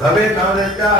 भवे नवदशा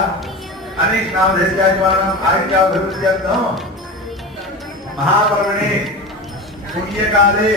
अनेक नामधेयस्याचरणम् आयुष्याभिवृद्ध्यर्थं महापर्वणे पुण्यकाले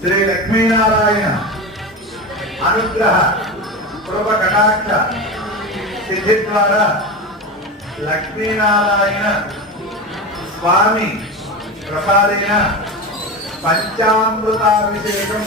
श्री लक्ष्मीनारायण अनुग्रह कृपा कटाक्ष सिद्धि द्वारा लक्ष्मीनारायण स्वामी प्रसादेन पंचामृताभिषेकं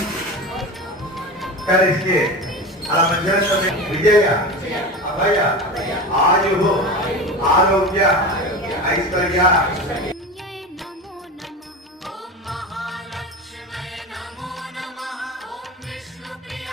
करिष्ये। अला मध्य विजय अभय आयु आरोग्य ऐश्वर्य ओम महालक्ष्मी नमो नमः। ओम विष्णुप्रिय